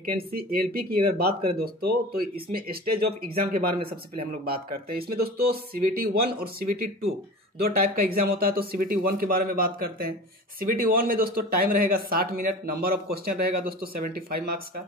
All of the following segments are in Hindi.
वैकेंसी एलपी की अगर बात करें दोस्तों, तो इसमें स्टेज ऑफ एग्जाम के बारे में सबसे पहले हम लोग बात करते हैं। इसमें दोस्तों सीबीटी 1 और सीबीटी 2 दो टाइप का एग्जाम होता है। तो सीबीटी 1 के बारे में बात करते हैं। सीबीटी 1 में दोस्तों टाइम रहेगा 60 मिनट, नंबर ऑफ क्वेश्चन रहेगा दोस्तों 75 मार्क्स का।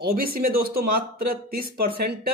ओबीसी में दोस्तों मात्र 30%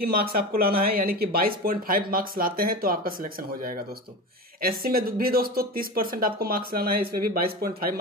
ही मार्क्स आपको लाना है, यानी कि 22.5 मार्क्स लाते हैं तो आपका सिलेक्शन हो जाएगा दोस्तों। एससी में भी दोस्तों 30% आपको मार्क्स लाना है, इसमें भी 22.5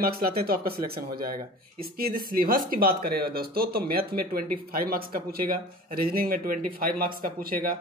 मार्क्स लाते हैं तो आपका सिलेक्शन हो जाएगा। इसकी यदि सिलेबस की बात करें दोस्तों, तो मैथ में 25 मार्क्स का पूछेगा, रीजनिंग में 25 मार्क्स का पूछेगा,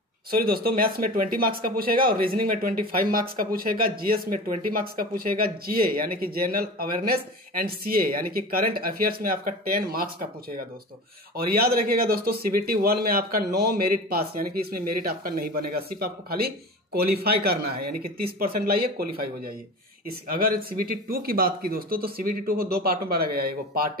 सॉरी दोस्तों, मैथ्स में 20 मार्क्स का पूछेगा और रीजनिंग में 25 मार्क्स का पूछेगा। जीएस में 20 मार्क्स का पूछेगा। जीए यानी कि जनरल अवेयरनेस एंड सीए यानी कि करंट अफेयर्स में आपका 10 मार्क्स का पूछेगा दोस्तों। और याद रखिएगा दोस्तों, सीबीटी 1 में आपका नो मेरिट पास, यानी कि इसमें मेरिट आपका नहीं बनेगा, सिर्फ आपको खाली क्वालिफाई करना है, यानी कि 30% लाइए, क्वालिफाई हो जाइए। इस अगर सीबीटी 2 की बात की दोस्तों, तो सीबीटी 2 को दो पार्ट में बांटा गया है, वो part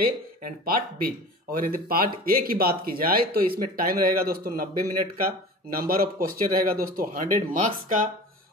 A and part B. और यदि पार्ट ए की बात की जाए तो इसमें टाइम रहेगा दोस्तों 90 मिनट का, नंबर ऑफ क्वेश्चन रहेगा दोस्तों 100 मार्क्स का,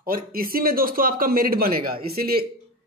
और इसी में दोस्तों आपका मेरिट बनेगा। इसीलिए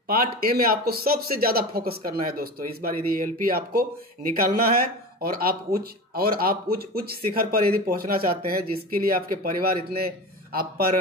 पार्ट ए में आपको सबसे ज्यादा फोकस करना है दोस्तों। इस बार यदि एलपी आपको निकालना है और आप उच्च शिखर पर यदि पहुंचना चाहते हैं, जिसके लिए आपके परिवार इतने आप पर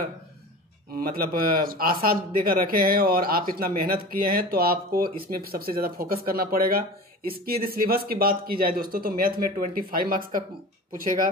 मतलब आशा देकर रखे हैं और आप इतना मेहनत किए हैं, तो आपको इसमें सबसे ज्यादा फोकस करना पड़ेगा। इसकी यदि सिलेबस की बात की जाए दोस्तों, तो मैथ में 25 मार्क्स का पूछेगा।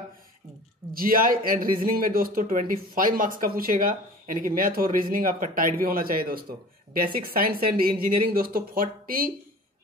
जीआई एंड रीजनिंग में दोस्तों 25 मार्क्स का पूछेगा, यानी कि मैथ और रीजनिंग आपका टाइट भी होना चाहिए दोस्तों। बेसिक साइंस एंड इंजीनियरिंग दोस्तों 40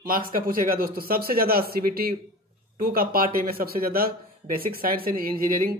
मार्क्स का पूछेगा दोस्तों। सबसे ज्यादा सीबीटी 2 का पार्ट ए में सबसे ज्यादा बेसिक साइंस एंड इंजीनियरिंग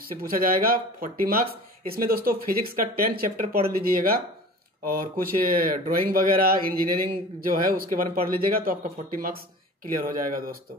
से पूछा जाएगा, 40 मार्क्स। इसमें दोस्तों फिजिक्स का 10 चैप्टर पढ़ लीजिएगा और कुछ ड्राइंग वगैरह इंजीनियरिंग जो है उसके बारे में पढ़ लीजिएगा, तो आपका 40 मार्क्स क्लियर हो जाएगा दोस्तों।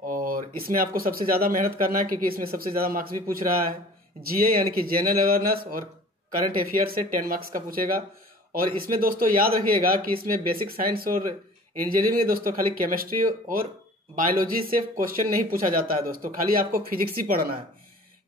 और इसमें आपको सबसे ज़्यादा मेहनत करना है, क्योंकि इसमें सबसे ज़्यादा मार्क्स भी पूछ रहा है। जीए यानी कि जनरल अवेयरनेस और करंट अफेयर से 10 मार्क्स का पूछेगा। और इसमें दोस्तों याद रखिएगा कि इसमें बेसिक साइंस और इंजीनियरिंग में दोस्तों खाली केमिस्ट्री और बायोलॉजी से क्वेश्चन नहीं पूछा जाता है दोस्तों, खाली आपको फिजिक्स ही पढ़ना है।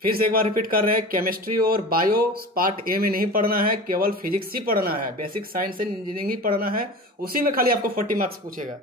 फिर से एक बार रिपीट कर रहे हैं, केमिस्ट्री और बायो पार्ट ए में नहीं पढ़ना है, केवल फिजिक्स ही पढ़ना है, बेसिक साइंस एंड इंजीनियरिंग ही पढ़ना है, उसी में खाली आपको 40 मार्क्स पूछेगा।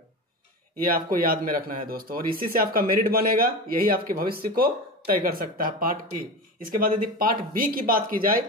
ये आपको याद में रखना है दोस्तों, और इसी से आपका मेरिट बनेगा, यही आपके भविष्य को तय कर सकता है पार्ट ए। इसके बाद यदि पार्ट बी की बात की जाए,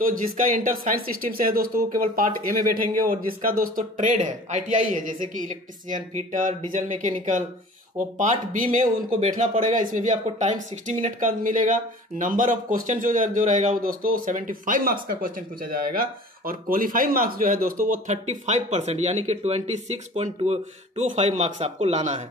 तो जिसका इंटर साइंस स्ट्रीम से है दोस्तों, वो केवल पार्ट ए में बैठेंगे, और जिसका दोस्तों ट्रेड है, आईटीआई है, जैसे कि इलेक्ट्रीशियन, फिटर, डीजल मैकेनिकल, वो पार्ट बी में उनको बैठना पड़ेगा। इसमें भी आपको टाइम 60 मिनट का मिलेगा। नंबर ऑफ क्वेश्चन जो रहेगा वो दोस्तों 75 मार्क्स का क्वेश्चन पूछा जाएगा, और क्वालिफाइंग मार्क्स जो है दोस्तों वो 35% यानी कि 26.25 मार्क्स आपको लाना है।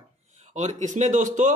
और इसमें दोस्तों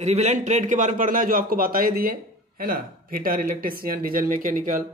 रिवेलेंट ट्रेड के बारे में पढ़ना है, जो आपको बता ही दिए है ना, फिटर, इलेक्ट्रीशियन, डीजल मैकेनिकल।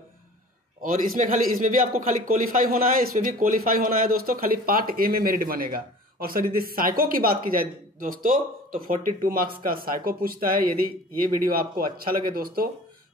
और इसमें भी आपको खाली क्वालिफाई होना है, इसमें भी क्वालिफाई होना है दोस्तों, खाली पार्ट ए में मेरिट बनेगा। और सर यदि साइको की बात की जाए दोस्तों, तो 42 मार्क्स का साइको पूछता है। यदि ये वीडियो आपको अच्छा लगे दोस्तों,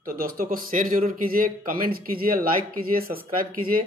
तो दोस्तों को शेयर जरूर कीजिए, कमेंट कीजिए, लाइक कीजिए, सब्सक्राइब कीजिए,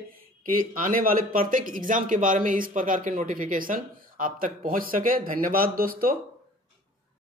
कि आने वाले प्रत्येक एग्जाम के बारे में इस प्रकार के नोटिफिकेशन आप तक पहुंच सके। धन्यवाद दोस्तों।